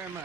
very much.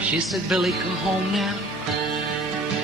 She said, Billy, come home now.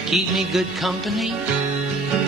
Keep me good company.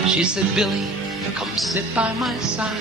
She said, Billy, come sit by my side.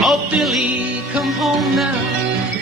Oh, Billy, come home now.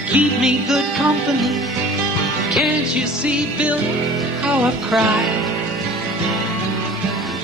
Keep me good company. Can't you see, Bill, how I've cried?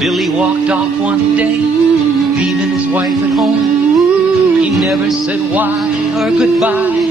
Billy walked off one day, leaving his wife at home. He never said why or goodbye.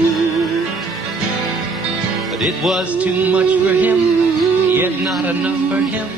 But it was too much for him, yet not enough for him.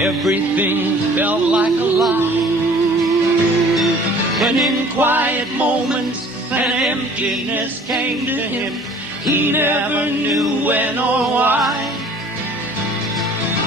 Everything felt like a lie. When in quiet moments an emptiness came to him, he never knew when or why.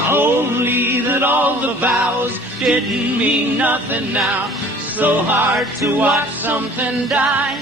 Only that all the vows didn't mean nothing now. So hard to watch something die.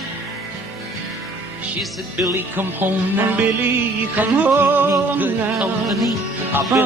She said, Billy, come home now. Billy, come home keep me good now. company.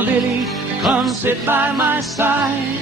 Billy, come sit by my side.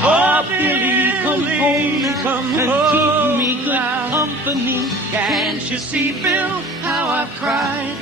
Oh, Billy, come home now come and home keep me good now. company. Can't you see, Bill, how I've cried?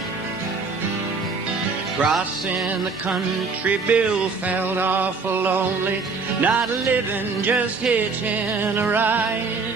Crossing the country, Bill felt awful lonely. Not living, just hitching a ride.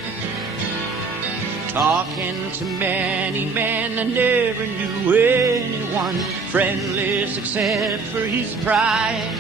Talking to many men and never knew anyone friendless except for his pride.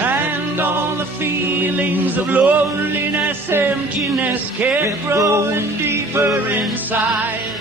And all the feelings of loneliness, emptiness kept growing deeper inside.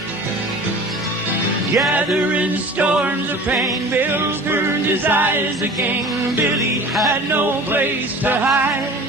Gathering storms of pain, Bill burned his eyes again. Billy had no place to hide.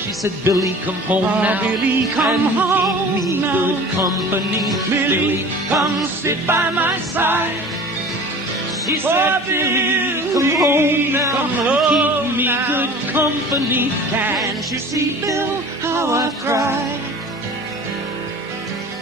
She said, Billy, come home now. Billy, come and home keep me now. good company. Billy, come sit by my side. She said, Billy, come home now. Come home keep me now. good company. Can't you see, Bill, how I've cried?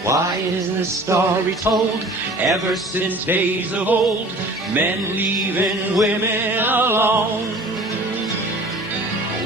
Why is this story told? Ever since days of old, men leaving women alone.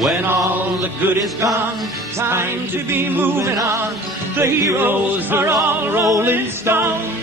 When all the good is gone, time to be moving on. The heroes are all rolling stones.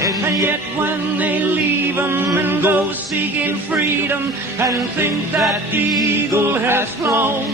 And yet when they leave them and go seeking freedom and think that the eagle has flown,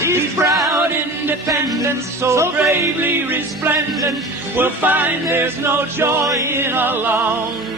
his proud independence, so bravely resplendent, will find there's no joy in alone.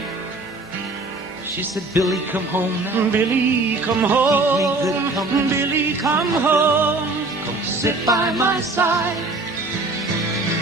She said, Billy, come home now. Billy, come home. Keep me good company. Billy, come home. Come Sit by my side.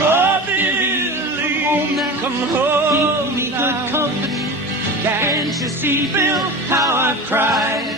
Oh, Billy, come home now. Come home Keep me now. good company. Can't you see, Bill, how I've cried?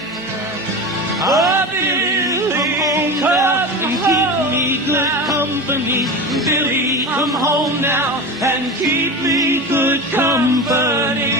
Oh, Billy, Come home now and keep me good company. Billy, come home now and keep me good company.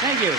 Thank you.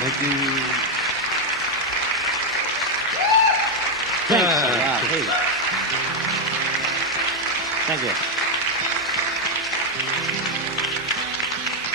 Thank you. Thanks a lot. Hey. Thank you.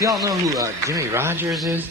Y'all know who Jimmie Rodgers is?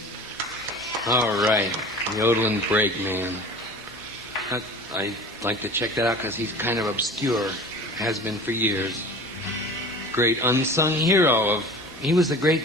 All right, yodeling break man. I like to check that out because he's kind of obscure, has been for years. Great unsung hero of. He was the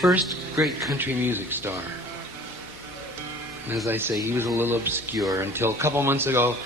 first great country music star. And as I say, he was a little obscure until a couple months ago,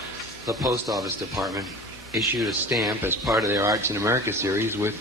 the Post Office Department issued a stamp as part of their Arts in America series with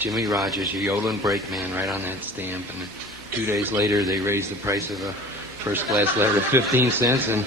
Jimmie Rodgers, your yodeling break man, right on that stamp. And 2 days later, they raised the price of a first-class letter to 15 cents, and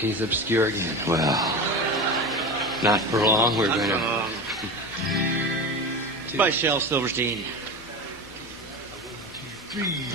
he's obscure again. Well, not for long. We're going to... By Shel Silverstein. 1, 2, 3.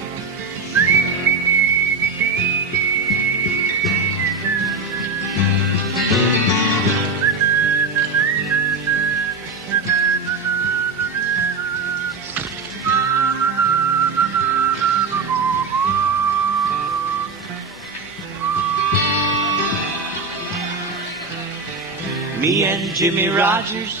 Me and Jimmie Rodgers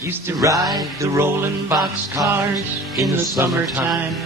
used to ride the rolling box cars in the summertime.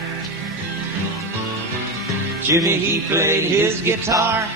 Jimmy, he played his guitar.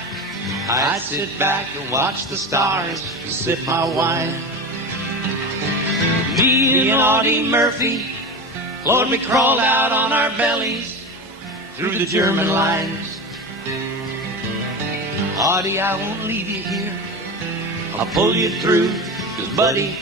I'd sit back and watch the stars and sip my wine. Me and Audie Murphy, Lord, we crawled out on our bellies through the German lines. Audie, I won't leave you here. I'll pull you through, 'cause buddy,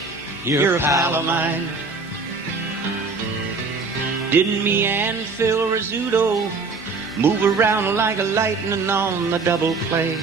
you're a pal of mine. Didn't me and Phil Rizzuto move around like a lightning on the double play?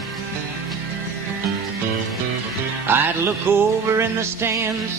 I'd look over in the stands,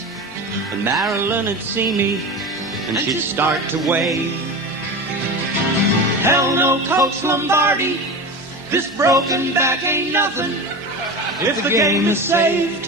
and Marilyn would see me, and she'd start to wave. Hell no, Coach Lombardi, this broken back ain't nothing if the game is saved.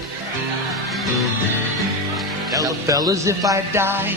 Tell the fellas if I die,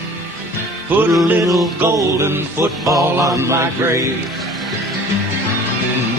put a little golden football on my grave.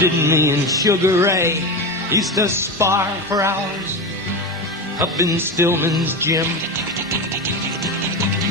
Didn't me and Sugar Ray used to spar for hours up in Stillman's gym,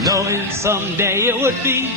knowing someday it would be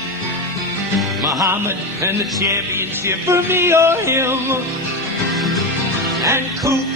Muhammad and the championship for me or him. And Coop,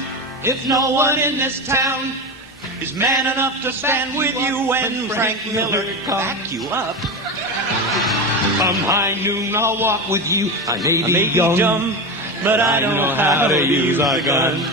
if no one in this town is man enough to stand with you when Frank Miller back you up, come high noon, I'll walk with you. I may be young, but I don't know how to use a gun.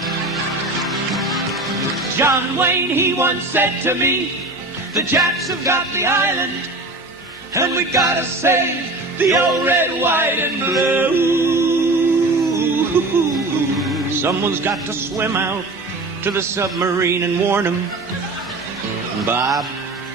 John Wayne, he once said to me, the Japs have got the island, and we gotta save the old red, white, and blue. Someone's got to swim out to the submarine and warn them. Bob,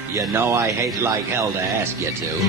you know I hate like hell to ask you to.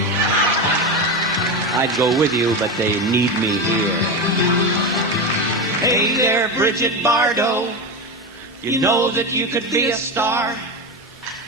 I'd go with you, but they need me here. Hey there, Bridget Bardot. You know that you could be a star,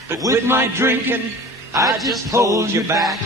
but with my drinking, I just hold you back.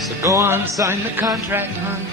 So go on, sign the contract, hon.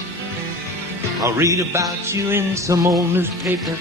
I'll read about you in some old newspaper,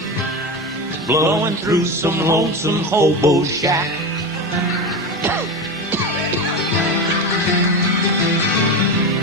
blowing through some lonesome hobo shack.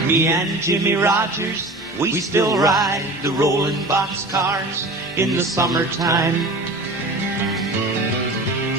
Me and Jimmie Rodgers, we still ride the rolling box cars in the summertime.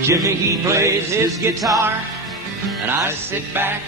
Jimmy, he plays his guitar, and I sit back,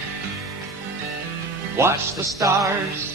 watch the stars,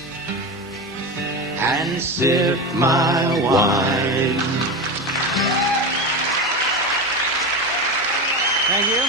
and sip my wine. Thank you.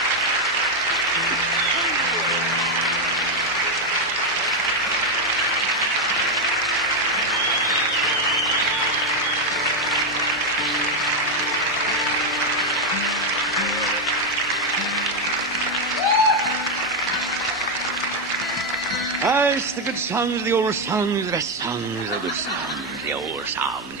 It's the good songs, the old songs, the best songs, the good songs, the old songs.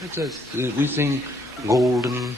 That's us. We sing golden.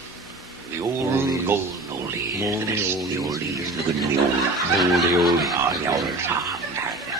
The old golden oldies, the best, the oldies, the good, the old. Moldy oldies. Oh, the old songs.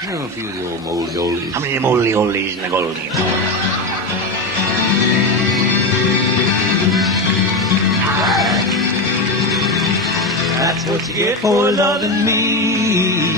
I don't feel the old moldy oldies. How many moldy oldies and the goldies? That's what you get for loving me.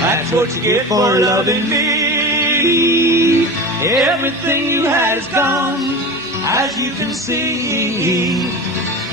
That's what you get for loving me. Everything you had is gone, as you can see.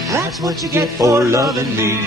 That's what you get for loving me.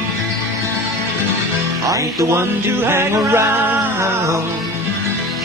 I ain't the one to hang around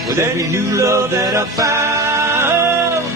with every new love that I found.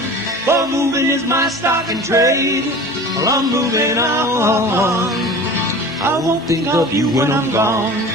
For moving is my stock and trade. Well, I'm moving on. I won't think of you when I'm gone.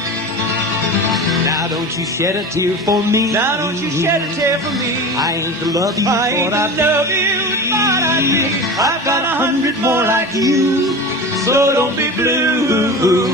Now don't you shed a tear for me. Now don't you shed a tear for me. I ain't the love you thought I'd be. I've got 100 more like you, so don't be blue.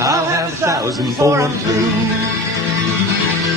I'll have 1,000 before I'm through.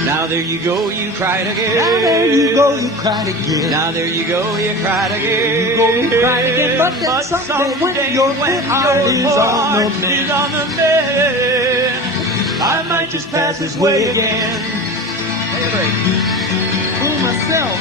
Now there you go, you cried again. Now there you go, you cried again. Now there you go, you cried again. You go, you cried again. But then someday when your heart is on the mend, I might just pass this way again. Hey, fool myself.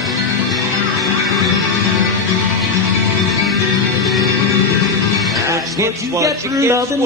what you get for loving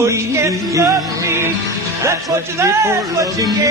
me. That's what you get for loving me.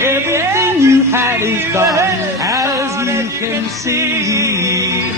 Everything you had is gone, as you can see.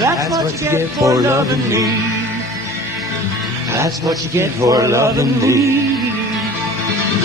That's what you get for loving me. That's what you get for loving me.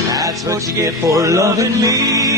That's what you get for loving me.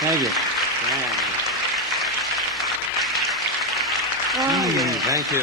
Thank you. Thank you.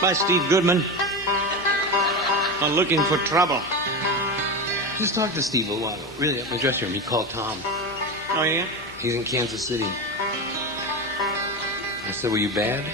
By Steve Goodman. On Looking for Trouble. Just talk to Steve a while. Really, up in the dressing room. He called Tom. Oh, yeah? He's in Kansas City. I said, were you bad?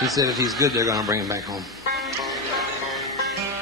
He said if he's good, they're going to bring him back home.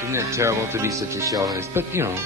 Isn't that terrible to be such a chauvinist? But, you know,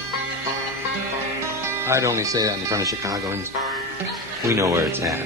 I'd only say that in front of Chicagoans. We know where it's at.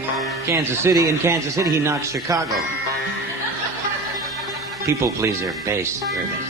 Kansas City. In Kansas City, he knocked Chicago. People pleaser, bass, very bass.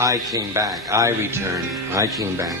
I came back. I returned. I came back.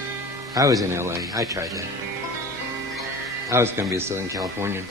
I was in L.A. I tried that. I was going to be a Southern Californian.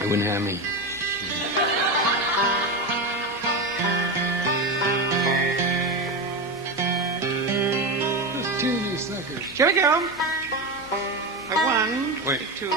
They wouldn't have me. Just tune you suckers. Here we go. One, Wait. two,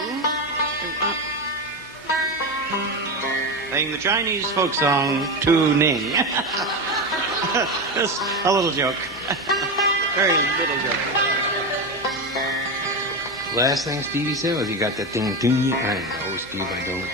playing the Chinese folk song, Tu Ning. Just a little joke. Very little joke. Last thing Stevie said was he got that thing to you. I know, Steve, I don't.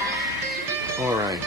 All right.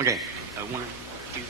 Okay. 1, 2,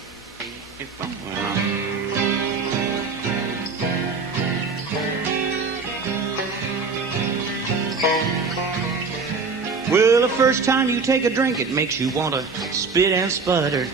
3, 4. Well, the first time you take a drink, it makes you want to spit and sputter,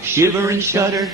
shiver and shudder,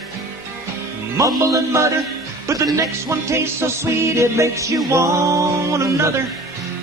mumble and mutter. But the next one tastes so sweet, it makes you want another.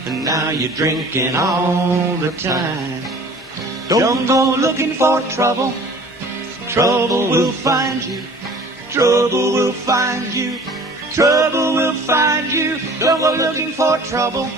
And now you're drinking all the time. Don't go looking for trouble. Trouble will find you. Trouble will find you. Trouble will find you. Don't go looking for trouble.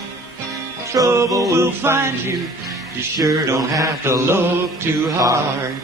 Trouble will find you. You sure don't have to look too hard.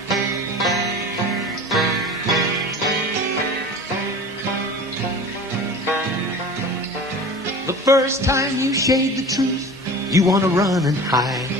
The first time you shade the truth, you want to run and hide.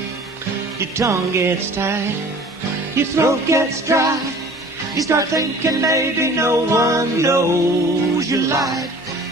Your tongue gets tied. Your throat gets dry. You start thinking maybe no one knows you lied.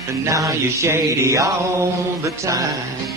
And now you're shady all the time.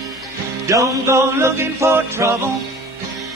Don't go looking for trouble.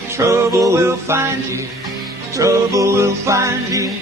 Trouble will find you. Trouble will find you.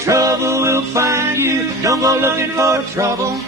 Trouble will find you. Don't go looking for trouble.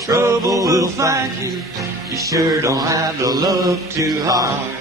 Trouble will find you. You sure don't have to look too hard.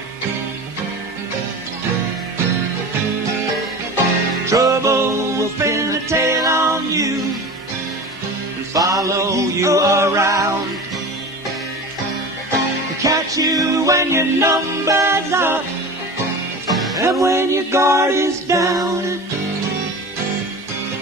Trouble will spin the tail on you and follow you around. Catch you when your number's up and when your guard is down.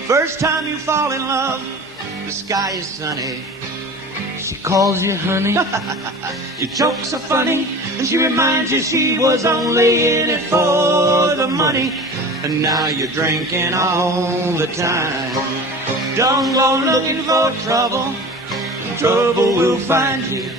First time you fall in love, the sky is sunny. She calls you honey. Your jokes are funny, and she reminds you she was only in it for the money. And now you're drinking all the time. Don't go looking for trouble. Trouble will find you.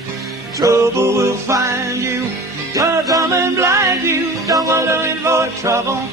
Trouble will find you. Don't come and blind you. Don't go looking for trouble.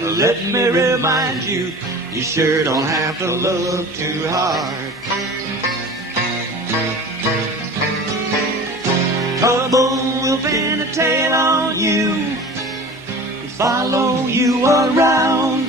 Let me remind you, you sure don't have to look too hard. Trouble will pin a tail on you and follow you around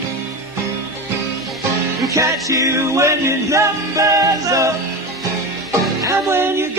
and catch you when your number's up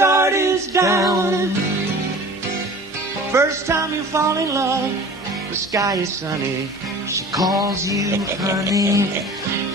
guard is down. First time you fall in love, the sky is sunny. She calls you honey.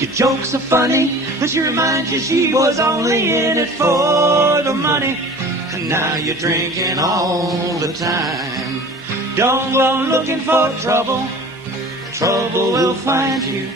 Your jokes are funny, but she reminds you she was only in it for the money. And now you're drinking all the time. Don't go looking for trouble. Trouble will find you.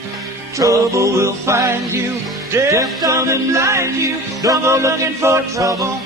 Trouble will find you. Death come and blind you. Don't go looking for trouble.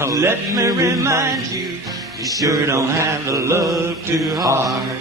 Let me remind you, you sure don't have to look too hard.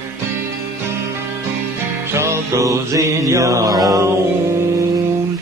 Trouble's in your own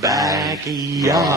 backyard.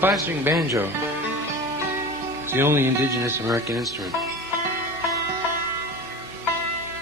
Five-string banjo. It's the only indigenous American instrument.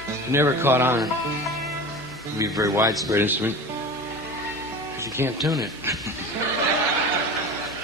It never caught on. It would be a very widespread instrument because you can't tune it.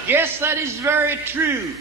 Yes, that is very true.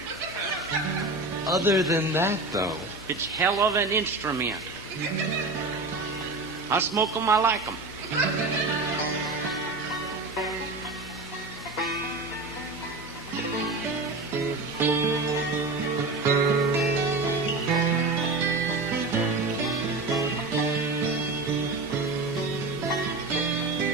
Other than that, though, It's hell of an instrument. I smoke 'em, I like 'em.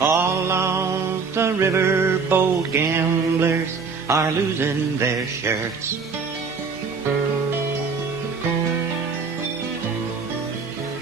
All of the riverboat gamblers are losing their shirts.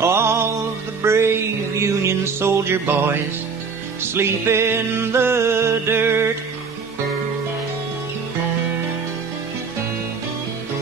All of the brave Union soldier boys sleep in the dirt.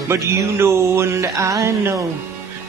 But you know and I know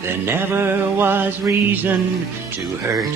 there never was reason to hurt.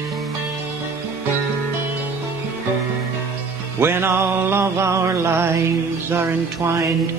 When all of our lives are entwined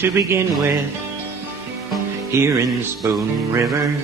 to begin with, here in Spoon River,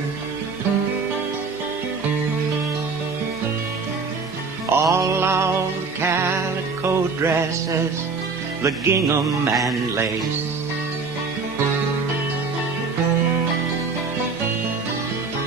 all of the calico dresses, the gingham and lace,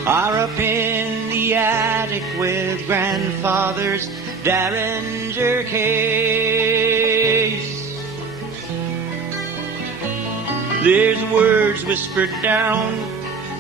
are up in the attic with grandfather's Derringer case. There's words whispered down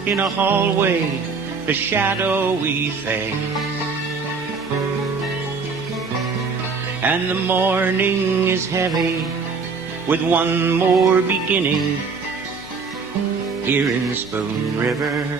in a hallway, a shadowy face. And the morning is heavy with one more beginning here in Spoon River.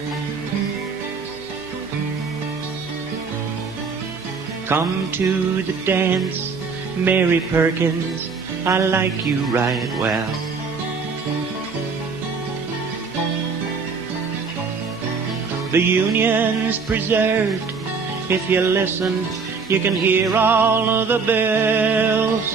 Come to the dance, Mary Perkins, I like you right well. The Union's preserved, if you listen, you can hear all of the bells.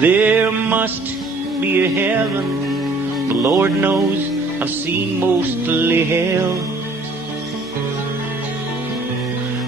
There must be a heaven, the Lord knows I've seen mostly hell.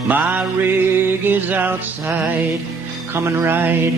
My rig is outside, coming right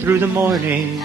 through the morning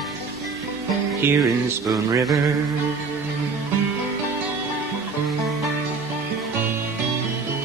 here in Spoon River.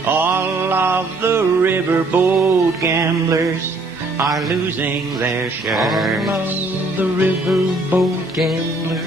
All of the riverboat gamblers are losing their shirts. all of the riverboat gamblers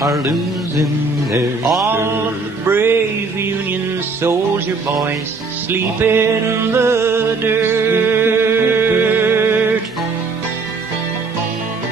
are losing their All of the brave Union soldier boys sleep in the dirt.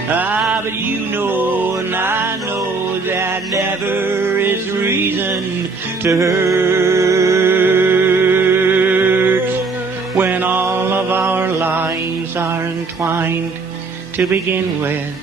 Ah, but you know and I know that never is reason to hurt. When all of our lives are entwined to begin with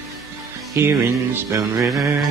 here in Spoon River.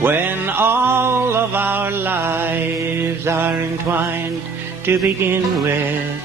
When all of our lives are entwined to begin with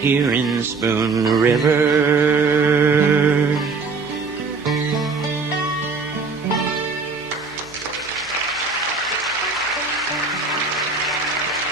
here in Spoon River.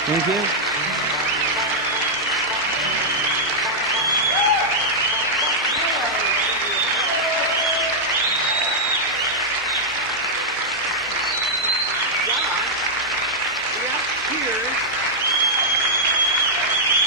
Thank you.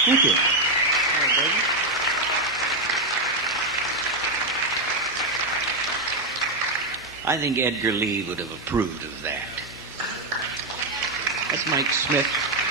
Thank you. I think Edgar Lee would have approved of that. That's Mike Smith.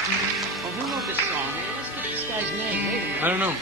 Oh, who wrote this song? Man, let's get this guy's name. Wait a minute. I don't know.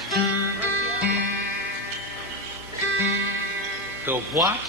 The what?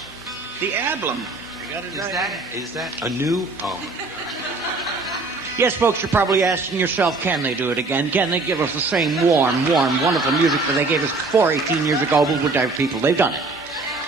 The album. Is that a new? Oh. Yes, folks, you're probably asking yourself, can they do it again? Can they give us the same warm, wonderful music that they gave us before 18 years ago with different people? They've done it.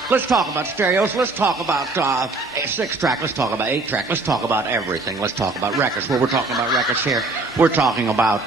Let's talk about stereos. Let's talk about 6-track. Let's talk about 8-track. Let's talk about everything. Let's talk about records. Well, we're talking about records here. We're talking about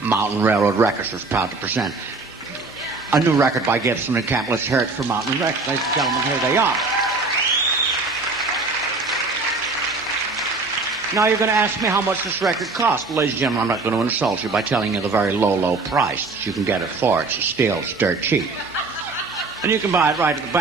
Mountain Railroad Records was proud to present a new record by Gibson and Camp. Let's hear it for Mountain Records. Ladies and gentlemen, here they are. Now you're going to ask me how much this record cost. Ladies and gentlemen, I'm not going to insult you by telling you the very low price that you can get it for. It's still dirt cheap. And you can buy it right at the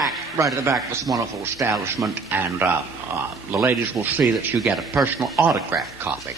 back of this wonderful establishment, and the ladies will see that you get a personal autographed copy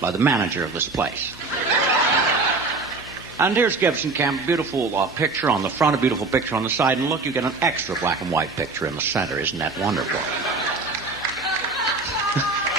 by the manager of this place. And here's Gibson Camp, a beautiful picture on the front, a beautiful picture on the side, and look, you get an extra black and white picture in the center. Isn't that wonderful?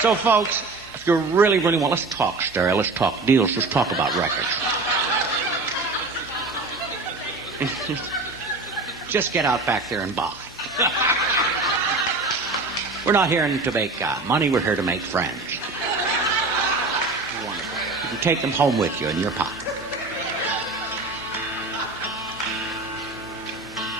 So, folks, if you really want, let's talk stereo, let's talk deals, let's talk about records. Just get out back there and buy. We're not here to make money, we're here to make friends. Wonderful. You can take them home with you in your pocket.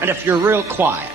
And if you're real quiet,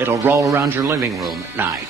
it'll roll around your living room at night.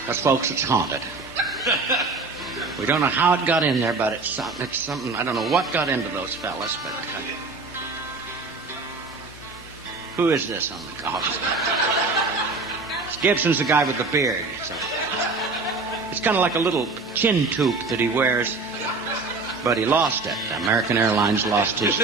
Because, folks, it's haunted. We don't know how it got in there, but it's something. I don't know what got into those fellas, but... who is this on the couch? It's Gibson's the guy with the beard. It's kind of like a little chin toque that he wears, but he lost it. American Airlines lost his...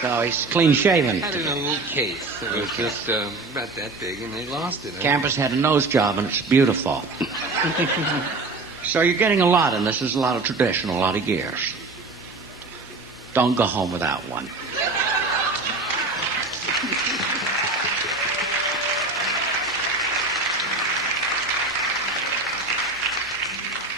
So he's clean-shaven. Had it in a little case. It was just about that big, and they lost it. Campus had a nose job, and it's beautiful. So you're getting a lot in this. There's a lot of tradition, a lot of gears. Don't go home without one.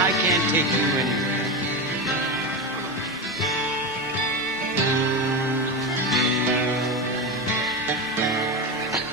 I can't take you anywhere.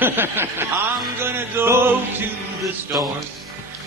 I'm gonna go to the store,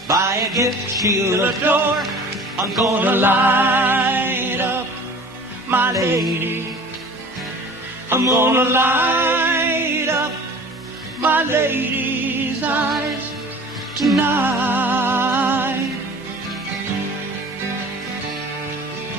buy a gift she'll adore. I'm gonna light up my lady. I'm gonna light up my lady's eyes tonight.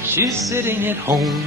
She's sitting at home,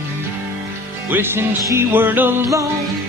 wishing she weren't alone.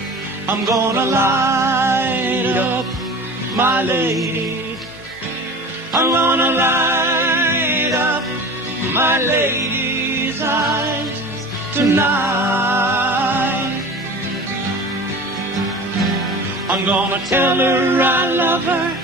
I'm gonna light up my lady. I'm gonna light up my lady's eyes tonight. I'm gonna tell her I love her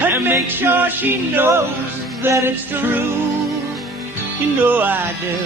and make sure she knows that it's true. You know I do.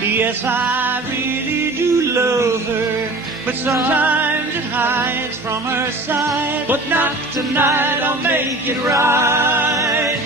Yes, I really do love her, but sometimes it hides from her side. But not tonight, I'll make it right.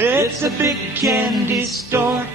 It's a big candy store,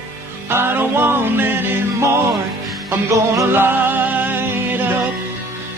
I don't want any more. I'm gonna light up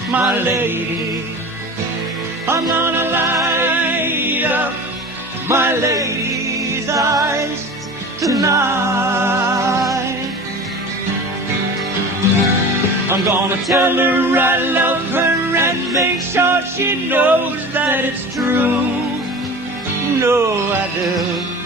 my lady. I'm gonna light up my lady's eyes tonight. I'm gonna tell her I love her and make sure she knows that it's true. No, I do.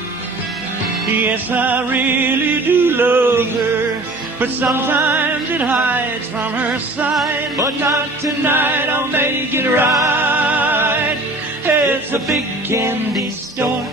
Yes, I really do love her, but sometimes it hides from her sight. But not tonight, I'll make it right. It's a big candy store,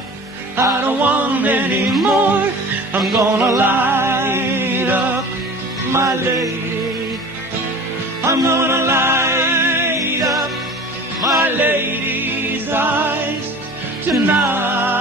I don't want any more. I'm gonna light up my lady. I'm gonna light up my lady's eyes tonight.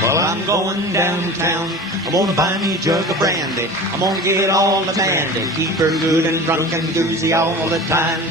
Well, I'm going downtown. I'm gonna buy me a jug of brandy. I'm gonna get all the bandy. Keep her good and drunk and goozy all the time.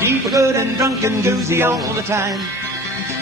Keep her good and drunk and goozy all the time.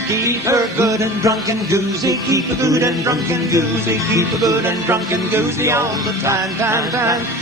Keep her good and drunk and goozy. Keep her good and drunk and goozy. Keep her good and drunk and goozy all the time.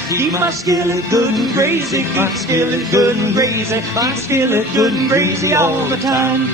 Keep my skillet good and crazy. Keep my skillet good and crazy. Keep my skillet good and crazy all the time.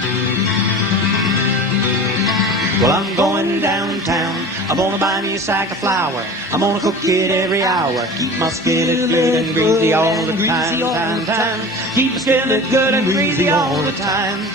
Well, I'm going downtown. I'm gonna buy me a sack of flour. I'm gonna cook it every hour. Keep my skillet good and greasy all the time. Keep my skillet good and greasy all the time.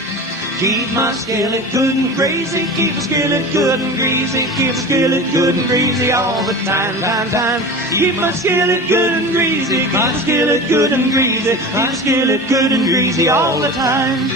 Keep my skillet good and crazy. Keep my skillet good and greasy. Keep my skillet good and greasy all the time. Keep my skillet good and greasy. Keep my skillet good and greasy. Keep my skillet good and greasy all the time.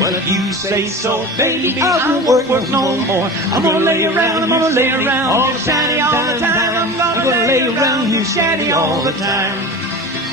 Well, if you say so, baby, I won't work no more. I'm gonna lay around all the shanty all the time. I'm gonna lay around your shanty all the time.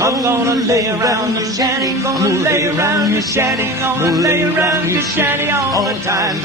I'm gonna lay around your shanty, gonna lay around your shanty, gonna lay around your shanty all the time.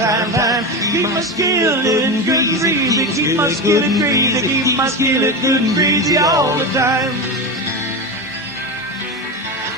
Keep my skillet good and greasy, keep my skillet greasy, keep my skillet good and greasy all the time.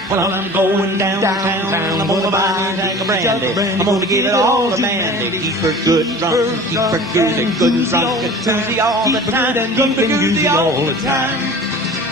Well, I'm going downtown. I'm gonna buy me a jug of brandy. I'm gonna give it all to Mandy. Keep her good and drunk, keep her good and drunk and goozy all the time. Keep her goozy all the time.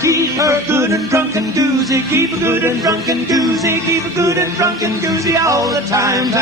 Keep her good and drunk and goozy. Keep her good and drunk and goozy. Keep her good and drunk and goozy all the time.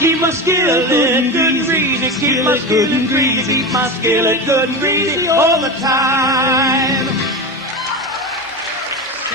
Keep my skillet good and greasy. Keep my skillet greasy. Keep my skillet good and greasy all the time.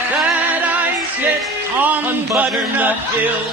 That I sit on Butternut Hill.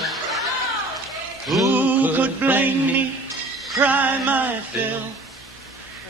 Who could blame me? Cry my fill,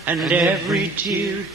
and every tear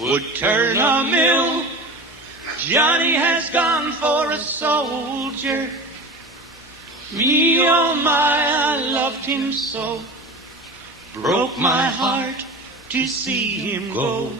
would turn a mill. Johnny has gone for a soldier. Me, oh my, I loved him so. Broke my heart to see him go.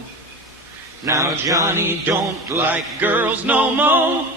Now Johnny don't like girls no more.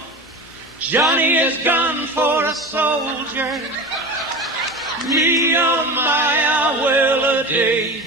Johnny has gone for a soldier. Me, oh my, how well a day.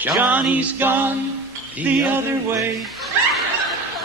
Johnny's gone the other way.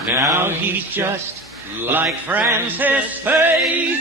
Now he's just like Francis Faye.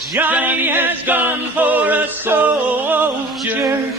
Johnny has gone for a soldier.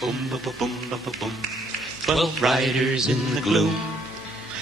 Boom, ba, ba, boom, ba, ba, boom. 12 riders in the gloom.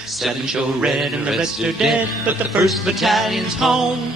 7 show red and the rest are dead, but the 1st battalion's home.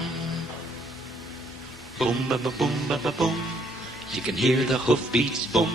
Boom, ba, ba, boom, ba, ba, boom. You can hear the hoofbeats boom.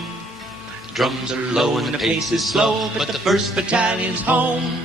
Drums are low and the pace is slow, but the 1st battalion's home.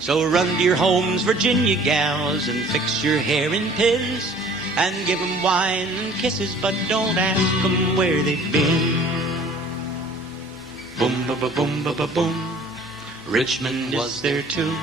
So run to your homes, Virginia gals, and fix your hair in pins. And give 'em wine and kisses, but don't ask 'em where they've been. Boom, ba, ba, boom, ba, ba, boom. Richmond was there too.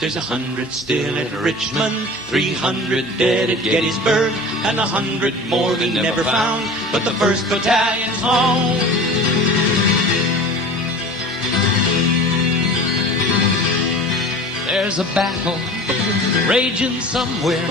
There's 100 still at Richmond, 300 dead at Gettysburg, and 100 more they never found. But the 1st battalion's home. There's a battle raging somewhere,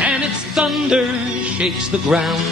and its thunder shakes the ground.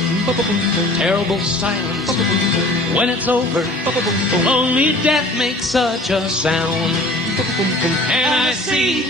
Terrible silence when it's over, only death makes such a sound. And I see,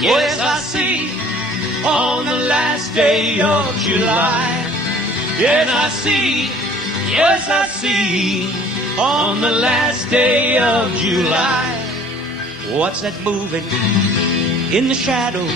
yes I see, on the last day of July. And I see, yes I see, on the last day of July. What's that moving in the shadows?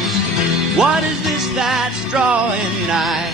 What is this that's drawing nigh?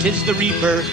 'Tis the reaper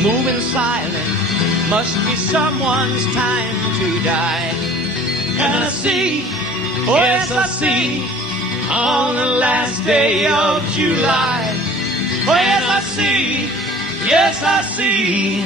moving silent, must be someone's time to die. And I see, oh yes I see, on the last day of July. Oh yes I see, yes I see,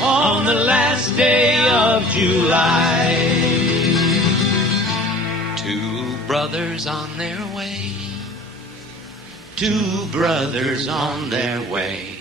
on the last day of July. Two brothers on their way, Two brothers on their way,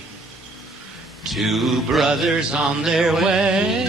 two brothers on their way.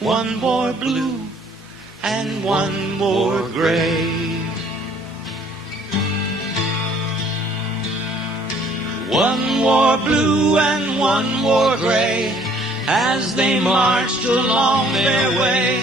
One wore blue and one wore gray. One wore blue and one wore gray. As they marched along their way,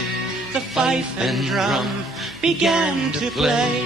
the fife and drum began to play,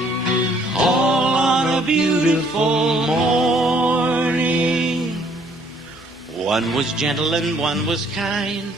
all on a beautiful morning. One was gentle and one was kind.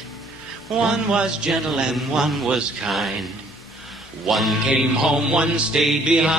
One was gentle and one was kind. One came home, one stayed behind.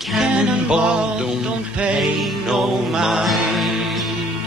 Cannonball don't pay no mind.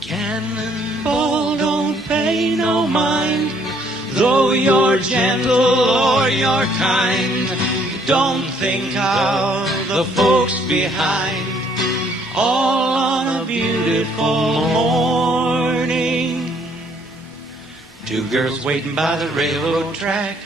Cannonball don't pay no mind. Though you're gentle or you're kind, don't think of the folks behind. All on a beautiful morning. Two girls waiting by the railroad track.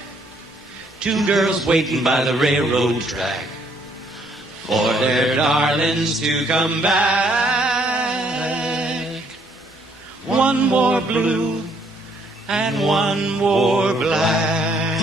Two girls waiting by the railroad track for their darlings to come back. One wore blue and one wore black.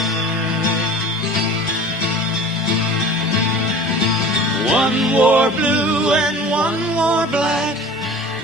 One wore blue and one wore black,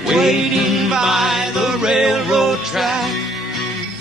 waiting by the railroad track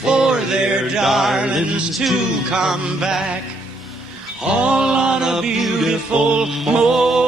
for their darlings to come back, all on a beautiful morning.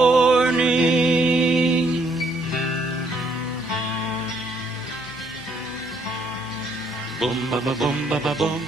Boom, ba, ba, boom, ba, ba, boom.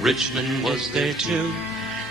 Richmond was there too.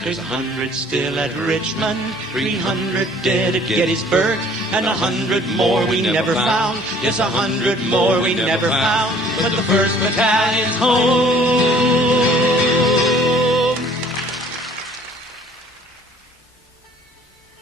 There's 100 still at Richmond, 300 dead at Gettysburg, and 100 more we never found. Yes, 100 more we never found. But the 1st Battalion's home.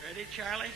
Ready, Charlie?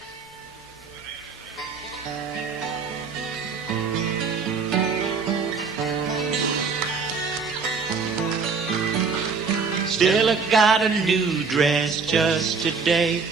Stella got a new dress just today.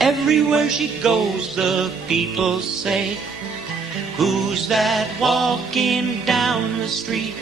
Everywhere she goes, the people say, who's that walking down the street?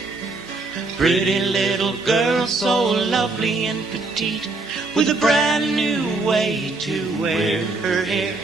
Pretty little girl, so lovely and petite, with a brand new way to wear her hair,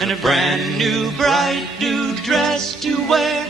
and a brand new bright new dress to wear.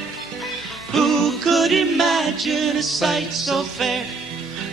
Who could imagine a sight so fair?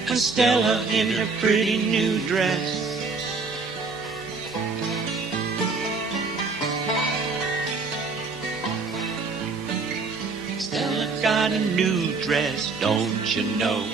When Stella in her pretty new dress. Stella got a new dress, don't you know?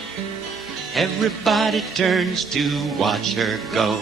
Everybody turns to watch her go.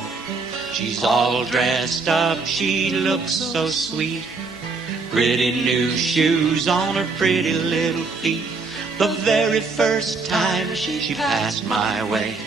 She's all dressed up, she looks so sweet. Pretty new shoes on her pretty little feet. The very first time she passed my way,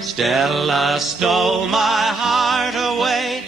Stella stole my heart away.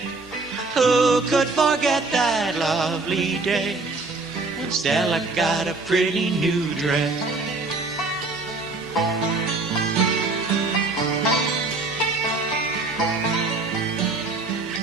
Who could forget that lovely day when Stella got a pretty new dress?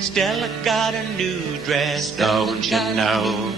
Stella got a new dress, don't you know?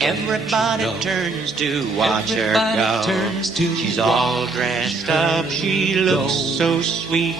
Everybody turns to watch her go. She's all dressed up, she looks so sweet.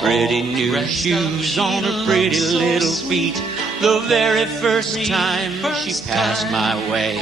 Pretty new shoes on her pretty little feet. The very first time she passed my way,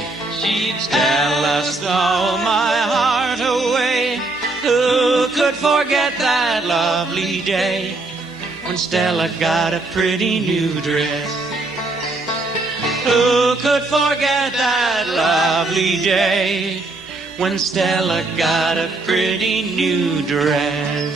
Stella stole my heart away. Who could forget that lovely day when Stella got a pretty new dress? Who could forget that lovely day when Stella got a pretty new dress?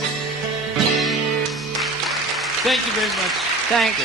Thank you very much. Thank you.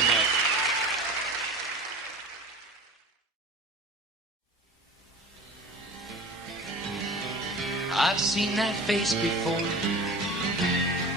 I've seen that face before.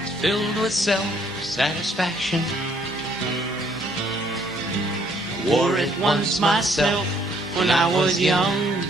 It's filled with self-satisfaction. Wore it once myself when I was young.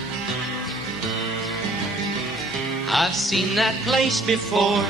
I've seen that place before,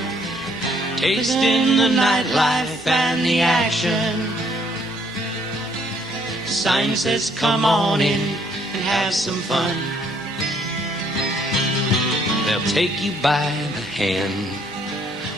tasting the nightlife and the action. Sign says come on in and have some fun. They'll take you by the hand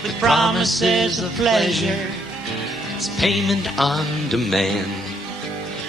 with promises of pleasure. It's payment on demand.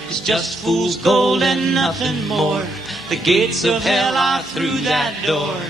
It's just fool's gold and nothing more. The gates of hell are through that door.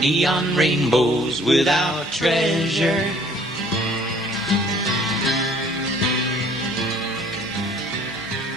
Neon rainbows without treasure.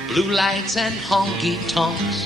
Blue lights and honky-tonks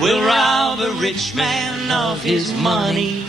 will rob a rich man of his money.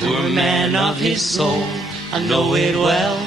Poor man of his soul, I know it well.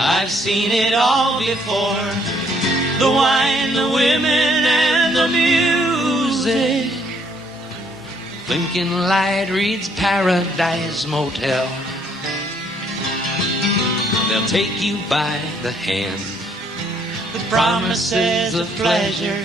I've seen it all before. The wine, the women, and the music. Blinking light reads Paradise Motel. They'll take you by the hand with promises of pleasure.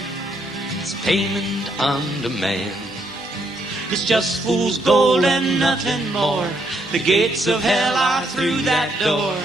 It's payment on demand. It's just fool's gold and nothing more. The gates of hell are through that door.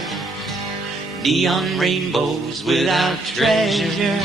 Neon rainbows without treasure.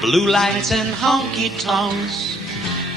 Blue lights and honky-tonks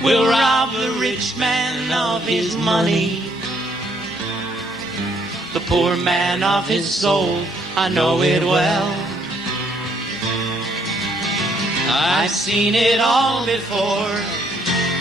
will rob the rich man of his money. The poor man of his soul, I know it well. I've seen it all before.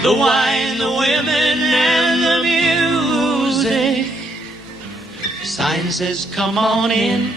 The wine, the women, and the music. Sign says come on in.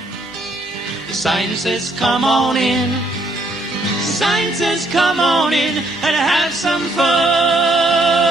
Sign says come on in. Sign says come on in and have some fun.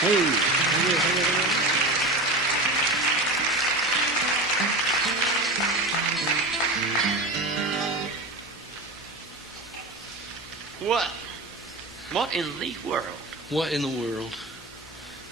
Hey. What in the world? What in the world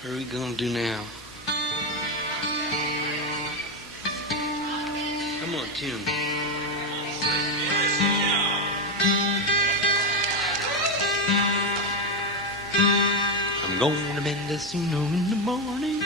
are we gonna do now? Come on, tune. I'm going to Mendocino in the morning.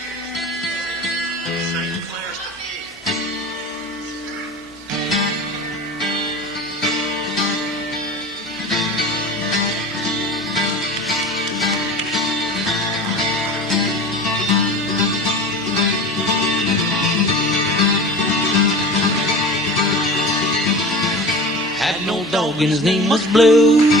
And his name was Blue.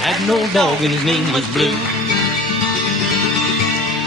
Had an old dog and his name was Blue.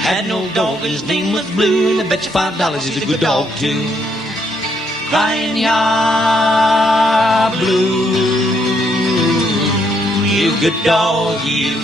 Had an old dog and his name was Blue. And I bet you $5 he's a good dog too. Crying, ya Blue, you good dog, you.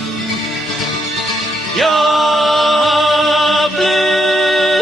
You're Blue,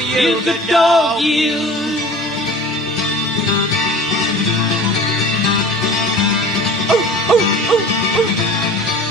you good dog, you.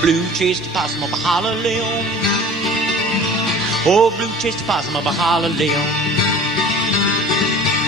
Blue chased a possum up a hollow limb. Oh, Blue chased a possum up a hollow limb.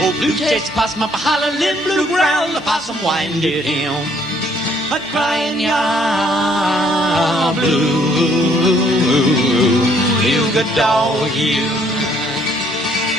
Oh, Blue chased a possum up a hollow limb. Blue growled, the possum winded him. a crying ya blue. You good dog, you.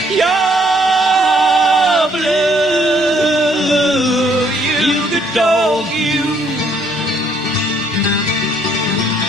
You're blue. You good dog, you.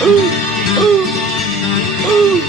Ooh, ooh, ooh,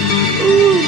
ooh.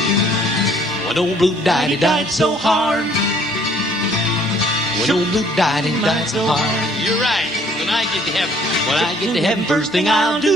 When old Blue Daddy died so hard. When old Blue Daddy died so hard. You're right. When I get to heaven, first thing I'll do,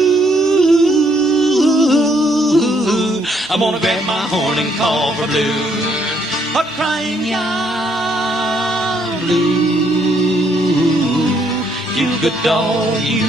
I'm gonna grab my horn and call for Blue, a crying ya blue. You good dog, you.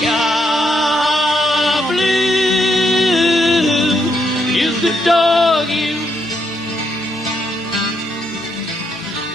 Ya blue. You good dog, you.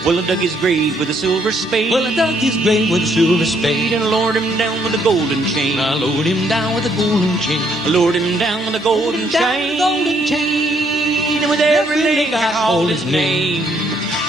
Well, I dug his grave with a silver spade. Well, I dug his grave with a silver spade. And I lowered him down with a golden chain. I lowered him down with a golden chain. I lowered him down with a golden chain. Golden chain. And with every leg I called his name.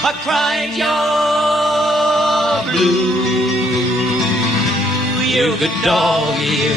I cried, "You're blue. You good dog, you."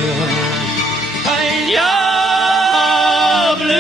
Cried, "You're blue.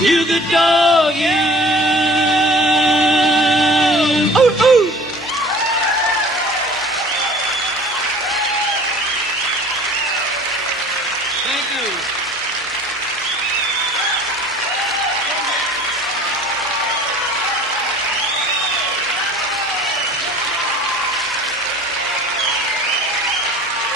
You good dog, you."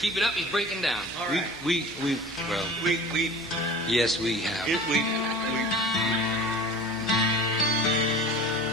Keep it up, he's breaking down. All right. We yes, we have.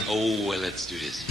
Oh, well, let's do this.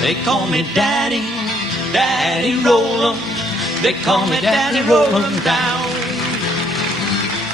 They call me Daddy, Daddy roll 'em. They call me Daddy roll 'em down.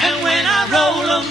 And when I roll 'em,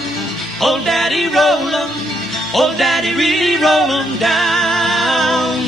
oh Daddy roll 'em, oh Daddy really roll 'em down.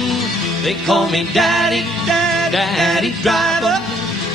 They call me Daddy, Daddy drive 'em.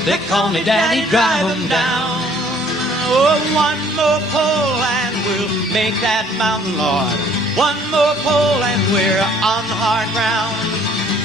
They call me Daddy drive 'em down. Oh, one more pull and we'll make that mountain, Lord. One more pull and we're on the hard ground.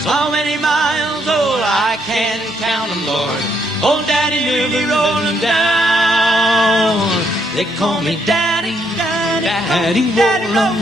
How many miles, oh, I can't count 'em, Lord. Oh, Daddy, really roll 'em down. They call me Daddy, Daddy roll 'em.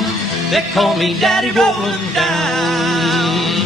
They call me Daddy roll 'em down.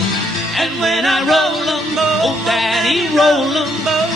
And when I roll 'em, oh, Daddy roll 'em.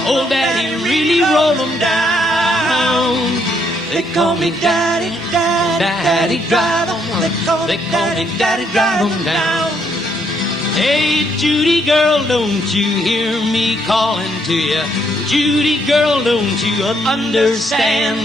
Oh, Daddy really roll 'em down. They call me Daddy, Daddy drive 'em. They call me Daddy drive 'em down. Hey, Judy girl, don't you hear me calling to you? Judy girl, don't you understand?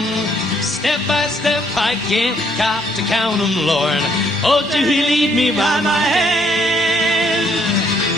Step by step, I can't cop to count 'em, Lord. Oh, Judy, lead me by my hand.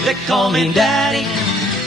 They call me Daddy,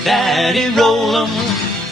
Daddy roll 'em.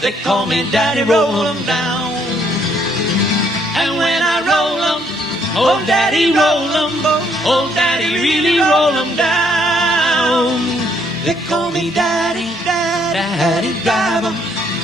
They call me Daddy roll 'em down. And when I roll 'em, oh, Daddy roll 'em. Oh, Daddy really roll 'em down. They call me Daddy, Daddy drive 'em.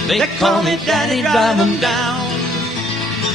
They call me Daddy drive 'em down.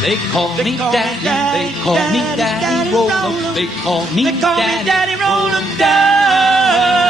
They call me Daddy, they call me Daddy roll 'em. They call me Daddy roll 'em down.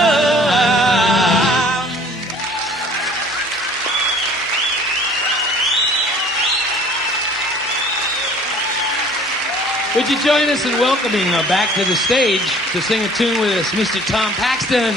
Would you join us in welcoming back to the stage to sing a tune with us, Mr. Tom Paxton?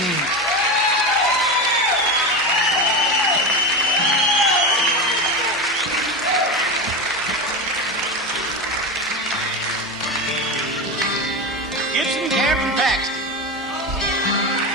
Gibson Camp and Paxton.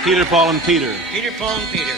Peter, Paul, and Peter. Peter, Paul, and Peter.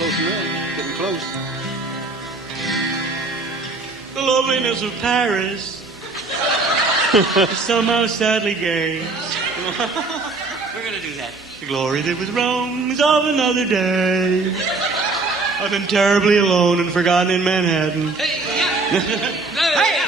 Close enough. Getting close. The loveliness of Paris is somehow sadly gay. We're gonna do that. The glory that was Rome is of another day. I've been terribly alone and forgotten in Manhattan. Hey, yeah. Hey.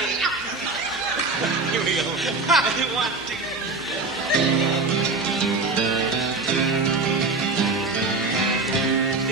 Here we go. 1, 2.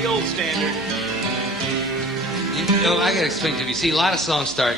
The old standard. You know, I gotta explain to you. See, a lot of songs start,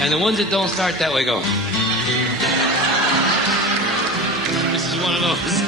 and the ones that don't start that way go. This is one of those.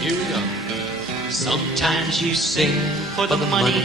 Here we go. Sometimes you sing for the money.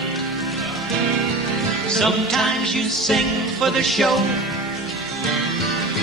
Sometimes you sing for the show.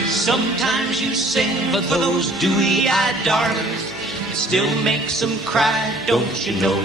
Sometimes you sing for those dewy-eyed darlings. It still makes them cry, don't you know?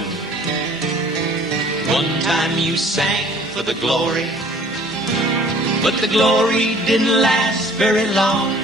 One time you sang for the glory, but the glory didn't last very long.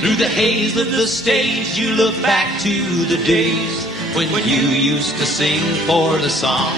Through the haze of the stage you look back to the days when you used to sing for the song.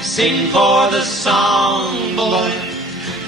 Sing for the song, boy,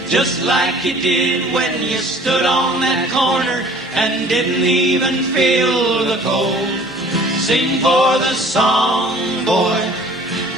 just like you did when you stood on that corner and didn't even feel the cold. Sing for the song, boy,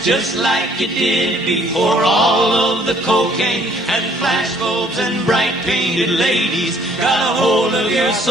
just like you did before all of the cocaine and flashbulbs and bright painted ladies got a hold of your soul.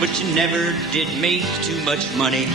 But you never did make too much money,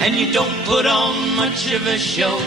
and you don't put on much of a show.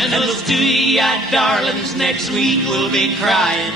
And those dewy-eyed darlings next week will be crying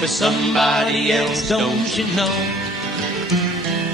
for somebody else, don't you know?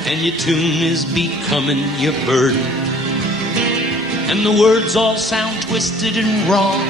And your tune is becoming your burden, and the words all sound twisted and wrong.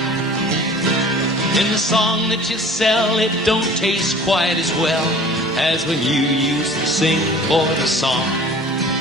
And the song that you sell, it don't taste quite as well as when you used to sing for the song.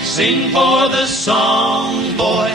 Sing for the song, boy,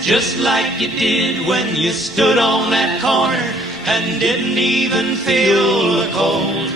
just like you did when you stood on that corner and didn't even feel the cold.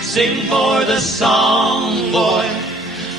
Sing for the song, boy,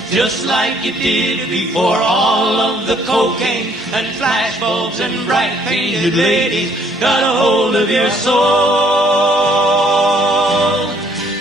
just like you did before all of the cocaine and flashbulbs and bright painted ladies got a hold of your soul.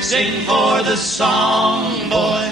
Sing for the song, boy,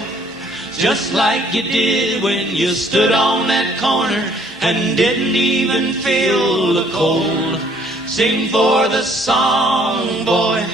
just like you did when you stood on that corner and didn't even feel the cold. Sing for the song, boy,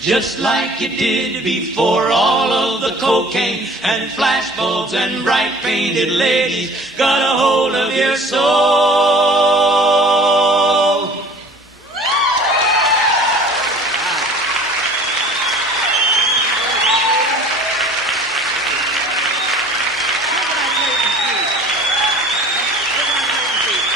just like you did before all of the cocaine and flashbulbs and bright painted ladies got a hold of your soul.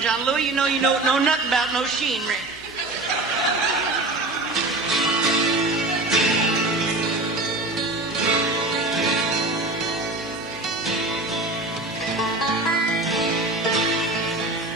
John Louis, you know nothing about no machinery.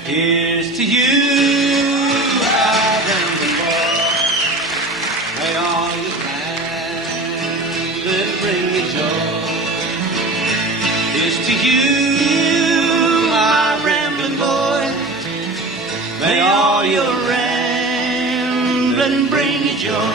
Here's to you, my Ramblin Boy. May all you land and bring me joy. Here's to you, my Ramblin Boy. May all your rambling bring you joy.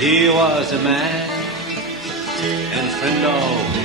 He was a man and friend always,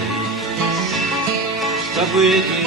stuck with me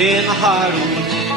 in the heart of the day.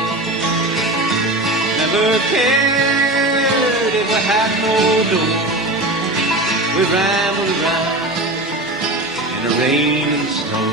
Never cared if we had no door. We rambled around in the rain and snow.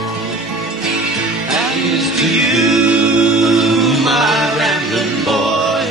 And here's to you, my Ramblin Boy.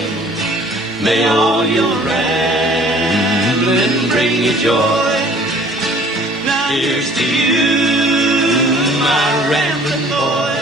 May all your rambling bring you joy. Now here's to you, my rambling boy.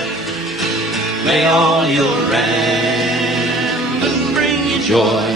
May all your rambling bring you joy.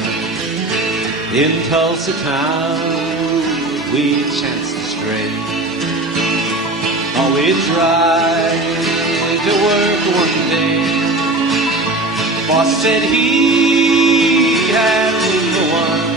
In Tulsa town we chanced to stray. Oh, we tried to work one day. Boss said he had the one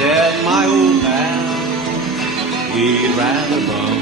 that my old pal we'd rather bum.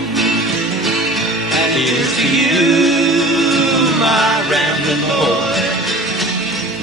And here's to you, my rambling boy.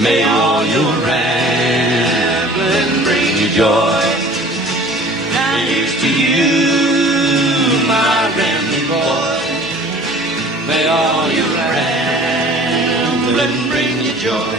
May all your rambling bring you joy. Now here's to you, my rambling boy. May all your rambling bring you joy.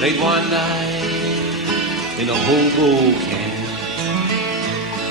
Late one night in a hobo camp,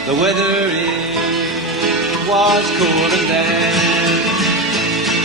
the weather it was cold and damp.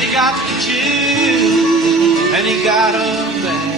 He got the chill and he got a bad.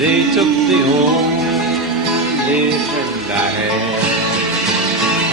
They took the only friend I had.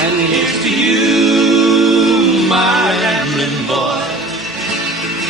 And here's to you, my rambling boy.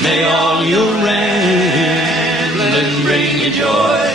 May all your rambling bring you joy.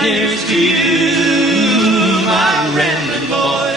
Here's to you, my rambling boy.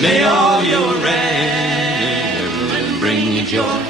May all your rambling bring you joy.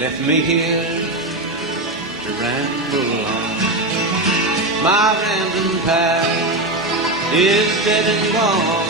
Left me here to ramble on. My rambling pal is dead and gone.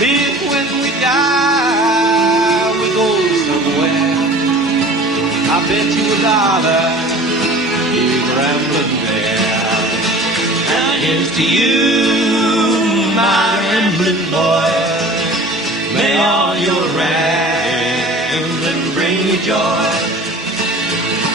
If when we die we go somewhere, I bet you $1 he's rambling there. Now here's to you, my rambling boy. May all your rambling bring you joy.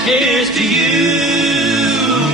Here's to you,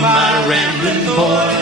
my rambling boy.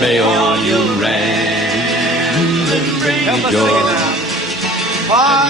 May all your rambling bring you joy.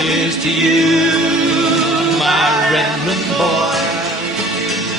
Here's to you, my rambling boy.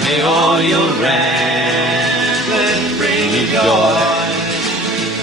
May all your rambling bring you joy.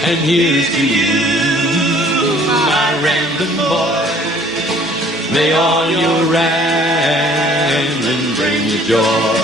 And here's to you, my rambling boy. May all your rambling bring you joy.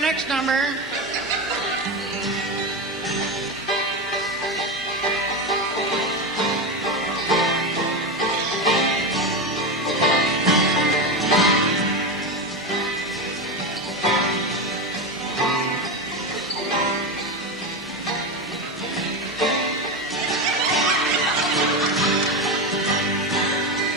Next number.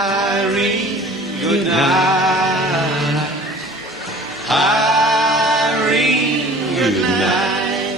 Irene, good night.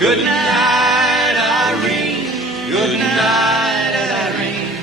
Good night, Irene. Good night, Irene.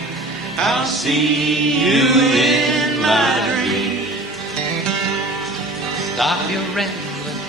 I'll see you in my dream. Stop your rambling.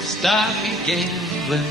Stop your gambling.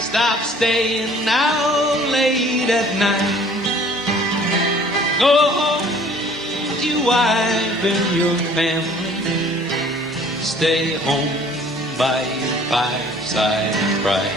Stop staying out late at night. Go home with your wife and your family. Stay home by your fireside cry.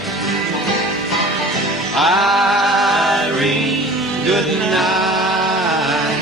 Irene, good night.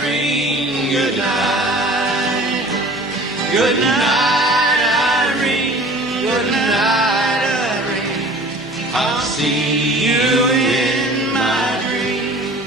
Irene, good night. Good night, Irene. Good night, Irene. I'll see you in my dream.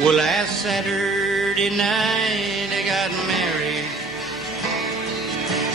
Well, last Saturday night I got married.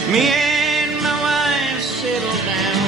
Me and my wife settled down.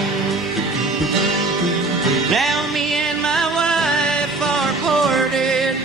Now me and my wife are parted.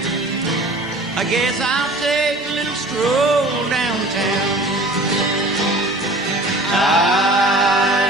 I guess I'll take a little stroll downtown.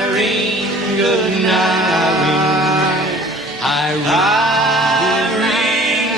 Irene, good night. Irene,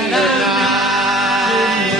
good night.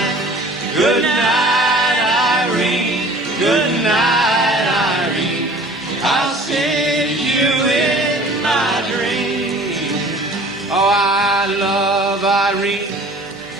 Good night, Irene. Good night, Irene. I'll see you in my dream. Oh, I love Irene.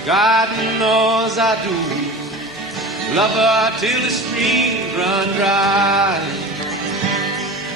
God knows I do. Love her till the streams run dry.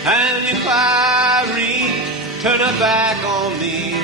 And if Irene turn her back on me,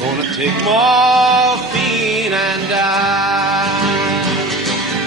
gonna take morphine and die.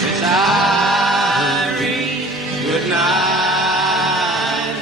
It's Irene, good night.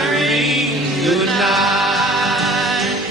Irene, good night.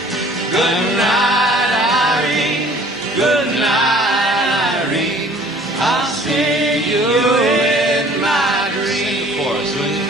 Good night, Irene. Good night, Irene. I'll see you in my dream. Sing the chorus, will you?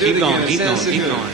Keep going, keep going, keep going.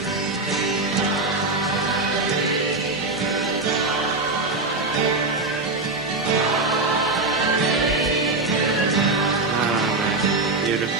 Beautiful.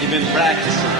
You've been practicing.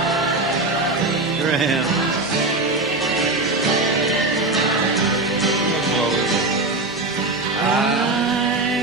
Here I am.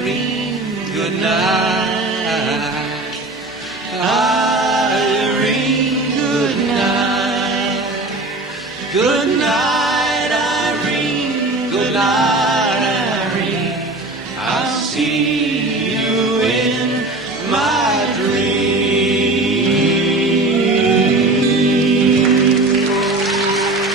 Irene, good night.